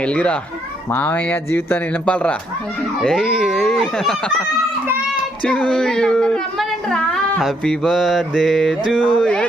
వెలిగిరా మామయ్య జీవితాన్ని నింపాలరా. Happy birthday to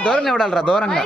దూరంగా ఇవ్వడాలరా, దూరంగా.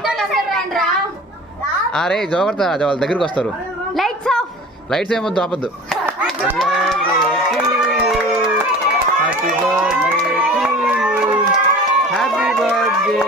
అరే జాగ్రత్త, వాళ్ళ దగ్గరికి వస్తారు. లైట్స్ ఏమొద్దు, ఆపద్దు. హ్యాపీ బర్త్డే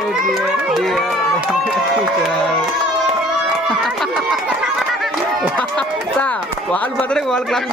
వాళ్ళ బర్త్డే వాళ్ళ క్లాస్.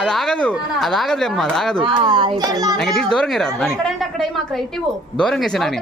అది ఆగదు, అమ్మా, అది ఆగదు. ఇంకా తీసి దూరంగా రా, దూరంగా వేసా నాని.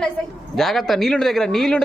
జాగ్రత్త, నీళ్ళుండి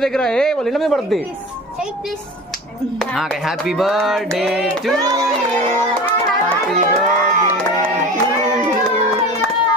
దగ్గర వాళ్ళ ఇళ్ళ మీద పడుతుంది. Happy birthday to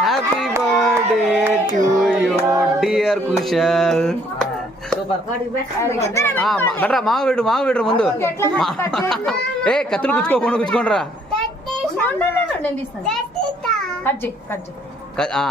happy birthday to you dear Kushal. బట్రా మావ పెట్టు ముందు. కత్తులు గుచ్చుకోండి రా.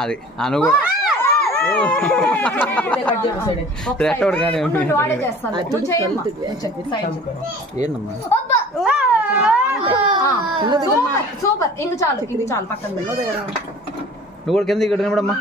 అది నువ్వు కూడా ఏందమ్మా నువ్వు కూడా కింద ఇక్కడ నిలబడమ్మా,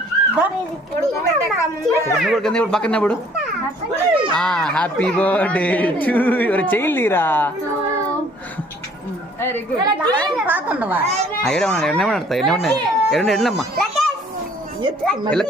నువ్వు కూడా కింద పక్కన నిలబడు. హ్యాపీ బర్త్డే టు యువర్ చైల్డ్రా. ఎన్నమ్మా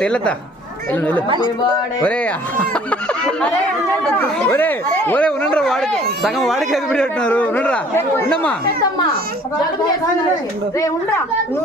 ఎల్లతా ఒరే ఉండండిరా, వాడికి సగం వాడికి అది పెట్టున్నారు. ఉండండిరా, ఉండమ్మా.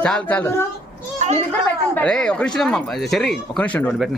చాలు రే, ఒక నిమిషం అమ్మా. సరే ఒక నిమిషం ఉండి పెట్టిన.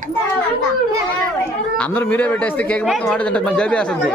అందరూ మీరే పెట్టేస్తే కేక్ మొత్తం వాడే తింటారు, మళ్ళీ జల్దీ వేస్తుంది.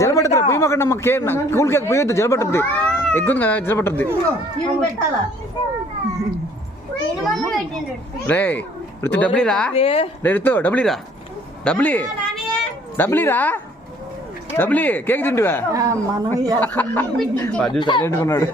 జలపట్టుద్రా, పొయ్యి మాకండి కేక్, కూల్ కేక్ పోయొద్దు, జలపట్టుద్ది. ఎగ్గుంది కదా, జలపట్టుద్ది. రే ఋతు డబ్లీరా, డబ్లీ కేక్ తింటువా? సైలెంట్ ఉన్నాడు.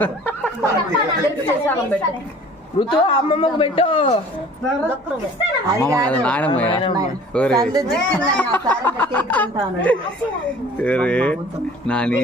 ఋతు అమ్మమ్మకు పెట్టు. నాయనమ్మ నాని